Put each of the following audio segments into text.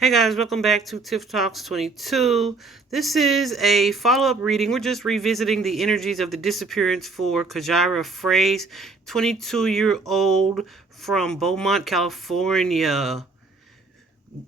Hey guys, welcome back to Tiff Talks 22. This is a follow-up reading. We're just revisiting the energies of the disappearance for Cajairah Fraise, 22-year-old from Beaumont, California.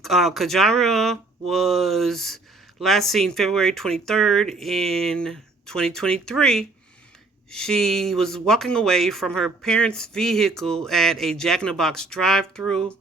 Cajairah was last seen February 23rd in 2023. She was walking away from her parents' vehicle at a Jack-in-the-Box drive-thru.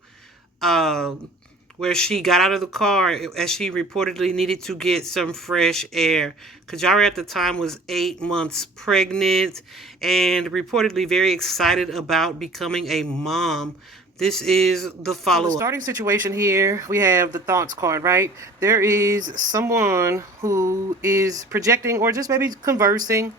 Where she got out of the car as she reportedly needed to get some fresh air. Cajairah at the time was 8 months pregnant and reportedly very excited about becoming a mom. This is the follow-up. So the starting situation here, we have the thoughts card, right? There is someone who is projecting or just maybe conversing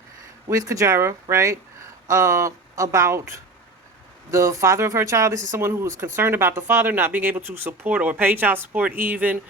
with Cajairah, right? About the father of her child. This is someone who is concerned about the father not being able to support or pay child support even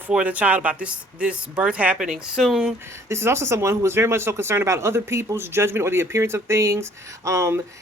for the child, about this birth happening soon. This is also someone who was very much so concerned about other people's judgment or the appearance of things.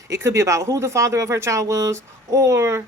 It could be about who the father of her child was, or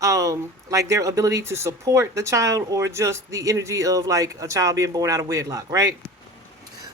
like their ability to support the child, or just the energy of like a child being born out of wedlock, right?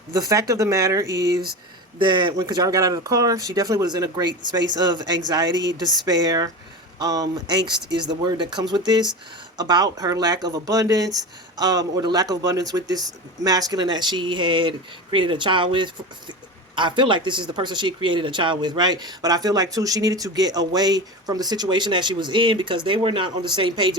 The fact of the matter is that when Cajairah got out of the car, she definitely was in a great space of anxiety, despair. Angst is the word that comes with this, about her lack of abundance, or the lack of abundance with this masculine that she had created a child with. I feel like this is the person she created a child with, right? But I feel like, too, she needed to get away from the situation that she was in because they were not on the same page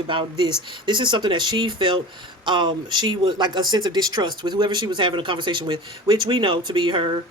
about this. This is something that she felt she was like a sense of distrust with whoever she was having a conversation with, which we know to be her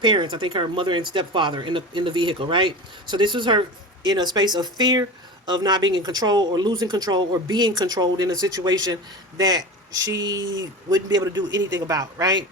parents. I think her mother and stepfather in the vehicle, right? So this was her in a space of fear of not being in control or losing control or being controlled in a situation that she wouldn't be able to do anything about, right?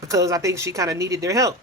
Because I think she kind of needed their help.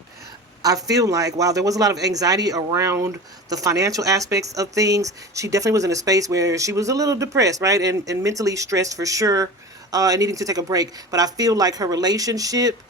I feel like while there was a lot of anxiety around the financial aspects of things, she definitely was in a space where she was a little depressed, right? And mentally stressed for sure, and needing to take a break. But I feel like her relationship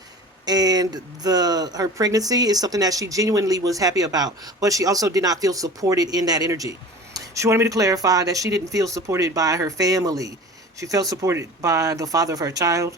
and her pregnancy is something that she genuinely was happy about, but she also did not feel supported in that energy. She wanted me to clarify that she didn't feel supported by her family. She felt supported by the father of her child.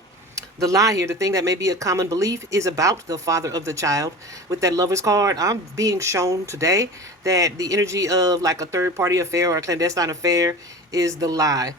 The lie here, the thing that may be a common belief, is about the father of the child. With that lover's card, I'm being shown today that the energy of like a third party affair or a clandestine affair is the lie.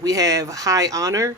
We have high honor,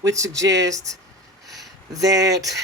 which suggests that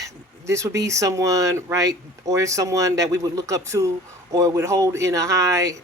this would be someone, right, or someone that we would look up to or would hold in a high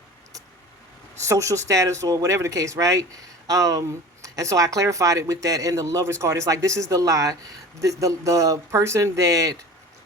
social status or whatever the case, right? And so I clarified it with that in the lover's card. It's like, this is the lie. The person that,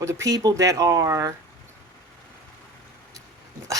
or the people that are,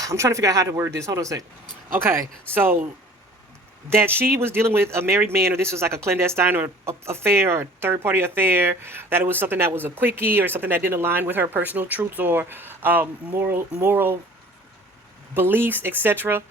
I'm trying to figure out how to word this. Hold on a sec. Okay, so that she was dealing with a married man, or this was like a clandestine or affair or a third party affair, that it was something that was a quickie or something that didn't align with her personal truths or moral beliefs, etc.,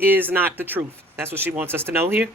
is not the truth. That's what she wants us to know here.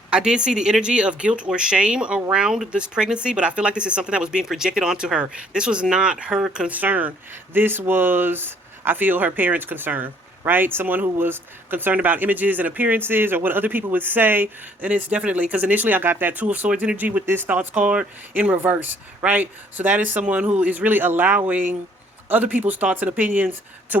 I did see the energy of guilt or shame around this pregnancy, but I feel like this is something that was being projected onto her. This was not her concern. This was, I feel, her parents' concern, right? Someone who was concerned about images and appearances or what other people would say. And it's definitely, because initially I got that Two of Swords energy with this thoughts card in reverse, right? So that is someone who is really allowing other people's thoughts and opinions to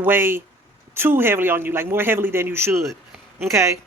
weigh too heavily on you, like more heavily than you should, okay?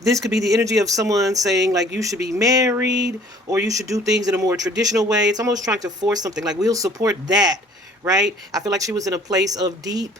This could be the energy of someone saying, like, you should be married or you should do things in a more traditional way. It's almost trying to force something. Like, we'll support that, right? I feel like she was in a place of deep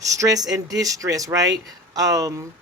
stress and distress, right? And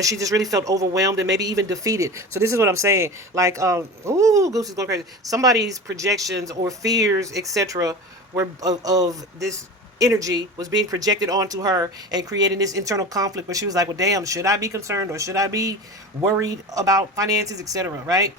she just really felt overwhelmed and maybe even defeated. So this is what I'm saying. Like, ooh, Goose is going crazy. Somebody's projections or fears, etc., were of this energy was being projected onto her and creating this internal conflict where she was like, well, damn, should I be concerned or should I be worried about finances, etc., right?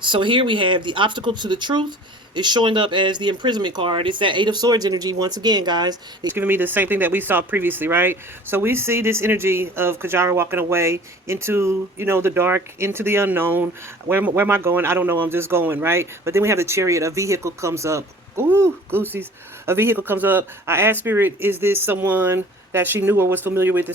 So here we have the obstacle to the truth is showing up as the imprisonment card. It's that Eight of Swords energy once again, guys. It's giving me the same thing that we saw previously, right? So we see this energy of Cajairah walking away into, the dark, into the unknown. Where am I going? I don't know. I'm just going, right? But then we have the Chariot. A vehicle comes up. Ooh, goosies. A vehicle comes up. I asked Spirit, is this someone that she knew or was familiar with. The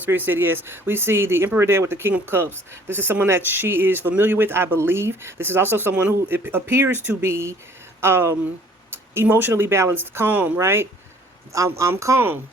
Spirit said yes. We see the Emperor there with the King of Cups. This is someone that she is familiar with, I believe. This is also someone who appears to be emotionally balanced, calm, right? I'm calm.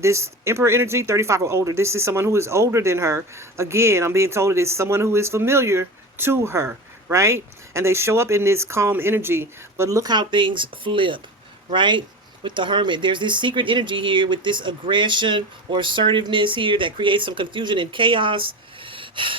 This Emperor energy, 35 or older. This is someone who is older than her. Again, I'm being told it is someone who is familiar to her, right? And they show up in this calm energy. But look how things flip, right? With the Hermit, there's this secret energy here with this aggression or assertiveness here that creates some confusion and chaos.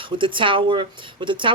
With the Tower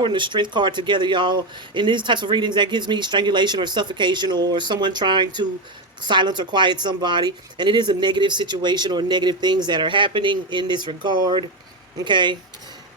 and the Strength card together, y'all. In these types of readings, that gives me strangulation or suffocation or someone trying to silence or quiet somebody. And it is a negative situation or negative things that are happening in this regard. Okay.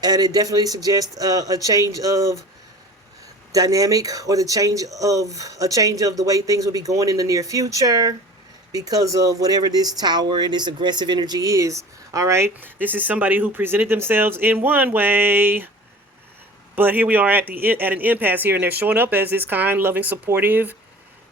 And it definitely suggests a change of dynamic or a change of the way things will be going in the near future, because of whatever this Tower and this aggressive energy is. All right. This is somebody who presented themselves in one way, but here we are at an impasse here, and they're showing up as this kind, loving, supportive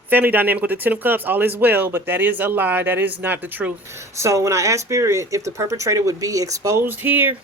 family dynamic with the Ten of Cups. All is well, but that is a lie. That is not the truth. So when I ask Spirit if the perpetrator would be exposed here,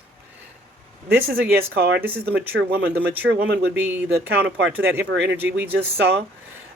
this is a yes card. This is the mature woman. The mature woman would be the counterpart to that Emperor energy we just saw.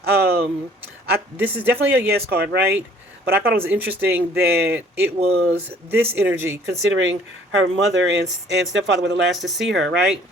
This is definitely a yes card, right? But I thought it was interesting that it was this energy, considering her mother and stepfather were the last to see her, right?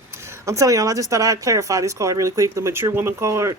I'm telling y'all, I just thought I'd clarify this card really quick. The mature woman card,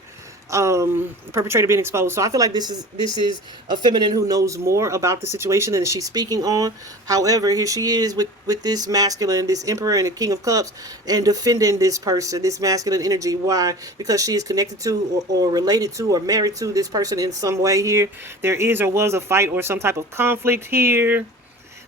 perpetrator being exposed. So I feel like this is a feminine who knows more about the situation than she's speaking on. However, here she is with this masculine, this Emperor and the King of Cups, and defending this person, this masculine energy. Why? Because she is connected to or related to or married to this person in some way here. There is or was a fight or some type of conflict here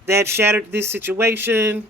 that shattered this situation.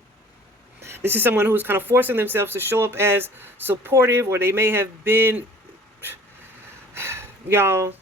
This is someone who's kind of forcing themselves to show up as supportive, or they may have been, y'all,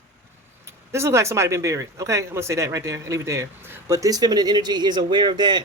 this looks like somebody been buried. Okay, I'm gonna say that right there and leave it there. But this feminine energy is aware of that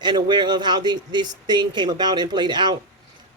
and aware of how this thing came about and played out,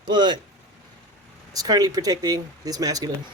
but it's currently protecting this masculine.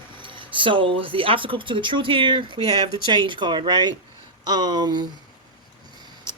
So the obstacle to the truth here, we have the Change card, right?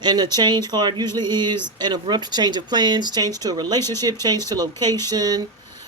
And the Change card usually is an abrupt change of plans, change to a relationship, change to location,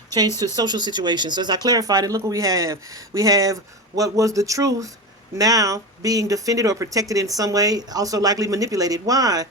change to social situations. So as I clarified it, look what we have. We have what was the truth now being defended or protected in some way, also likely manipulated. Why?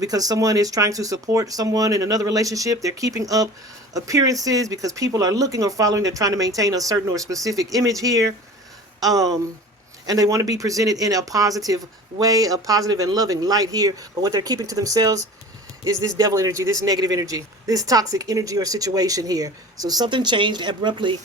Because someone is trying to support someone in another relationship. They're keeping up appearances because people are looking or following. They're trying to maintain a certain or specific image here. And they want to be presented in a positive way, a positive and loving light here. But what they're keeping to themselves is this devil energy, this negative energy, this toxic energy or situation here. So something changed abruptly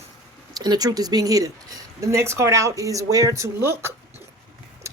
and the truth is being hidden. The next card out is Where to Look.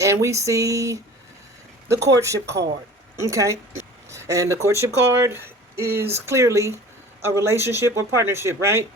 And we see the Courtship card. Okay. And the Courtship card is clearly a relationship or partnership, right?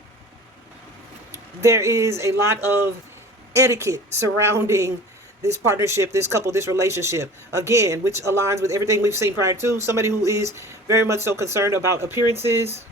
There is a lot of etiquette surrounding this partnership, this couple, this relationship. Again, which aligns with everything we've seen prior to. Somebody who is very much so concerned about appearances.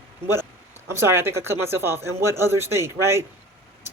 I'm sorry, I think I cut myself off. And what others think, right?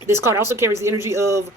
This card also carries the energy of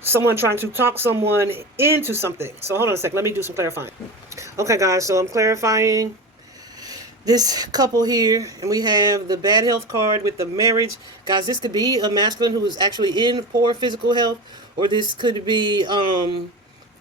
someone trying to talk someone into something. So hold on a second. Let me do some clarifying. Okay, guys. So I'm clarifying this couple here, and we have the bad health card with the marriage. Guys, this could be a masculine who is actually in poor physical health, or this could be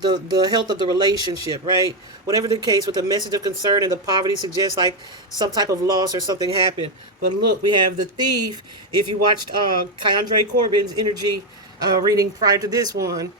the health of the relationship, right? Whatever the case, with the message of concern and the poverty suggests like some type of loss or something happened. But look, we have the Thief. If you watched Cajairah Corbin's energy reading prior to this one,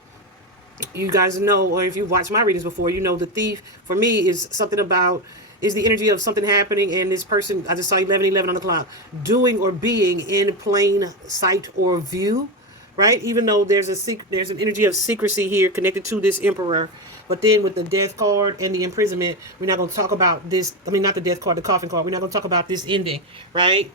you guys know, or if you've watched my readings before, you know the Thief for me is something about, is the energy of something happening, and this person, I just saw 11:11 on the clock, doing or being in plain sight or view, right? Even though there's an energy of secrecy here connected to this Emperor, but then with the Death card and the imprisonment, we're not going to talk about this. I mean, not the Death card, the Coffin card. We're not going to talk about this ending, right?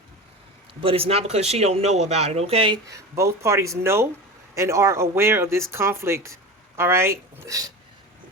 But it's not because she don't know about it, okay? Both parties know and are aware of this conflict, all right?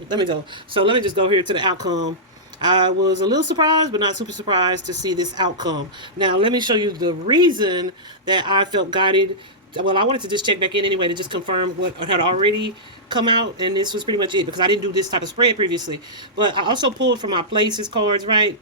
Let me go. So let me just go here to the outcome. I was a little surprised, but not super surprised to see this outcome. Now, let me show you the reason that I felt guided well, I wanted to just check back in anyway to just confirm what had already come out, and this was pretty much it because I didn't do this type of spread previously. But I also pulled from my places cards, right?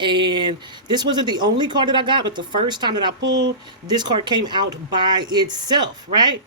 And this wasn't the only card that I got, but the first time that I pulled, this card came out by itself, right?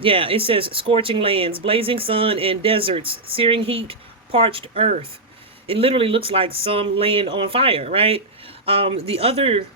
Yeah, it says scorching lands, blazing sun and deserts, searing heat, parched earth. It literally looks like some land on fire, right? The other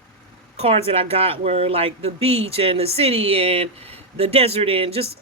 cards that I got were like the beach and the city and the desert and just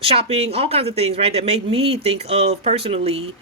shopping, all kinds of things, right? That made me think of personally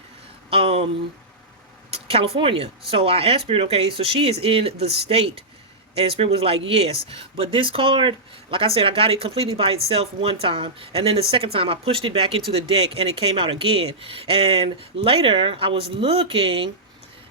um, California. So I asked Spirit, okay, so she is in the state. And Spirit was like, yes. But this card, like I said, I got it completely by itself one time. And then the second time I pushed it back into the deck and it came out again. And later I was looking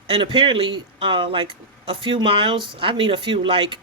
and apparently like a few miles, I mean a few, like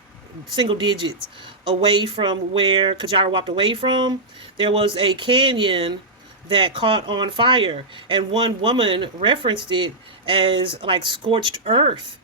single digits away from where Cajairah walked away from, there was a canyon that caught on fire. And one woman referenced it as like scorched earth.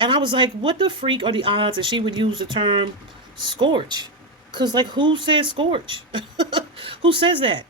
And I was like, what the freak are the odds that she would use the term scorch? Because, like, who says scorch? Who says that?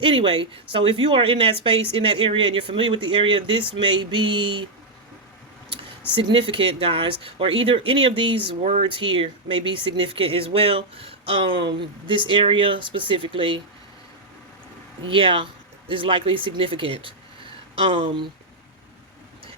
Anyway, so if you are in that space, in that area, and you're familiar with the area, this may be significant, guys. Or either any of these words here may be significant as well. This area specifically, yeah, is likely significant.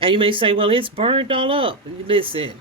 And you may say, well, it's burned all up. Listen,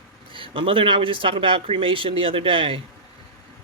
my mother and I were just talking about cremation the other day.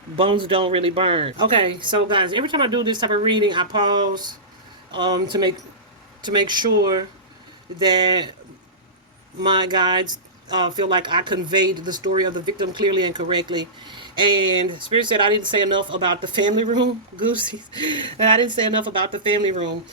Bones don't really burn. Okay, so guys, every time I do this type of reading, I pause to make sure that my guides feel like I conveyed the story of the victim clearly and correctly. And Spirit said I didn't say enough about the family room, Goosey. That I didn't say enough about the family room.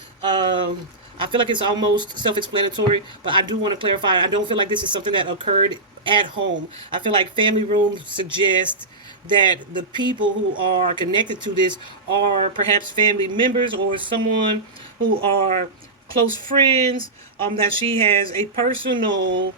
I feel like it's almost self-explanatory, but I do want to clarify. I don't feel like this is something that occurred at home. I feel like family room suggests that the people who are connected to this are perhaps family members or someone who are close friends that she has a personal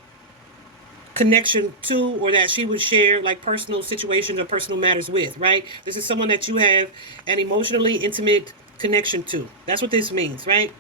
connection to, or that she would share like personal situations or personal matters with, right? This is someone that you have an emotionally intimate connection to. That's what this means, right?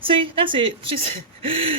See, that's it. She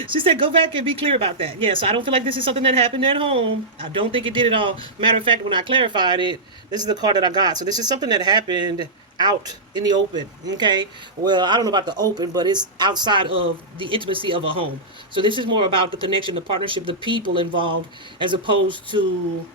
said, go back and be clear about that. Yeah, so I don't feel like this is something that happened at home. I don't think it did at all. Matter of fact, when I clarified it, this is the card that I got. So this is something that happened out in the open, okay? Well, I don't know about the open, but it's outside of the intimacy of a home. So this is more about the connection, the partnership, the people involved, as opposed to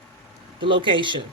the location.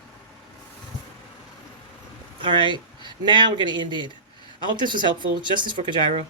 All right, now we're going to end it. I hope this was helpful. Justice for Cajairah.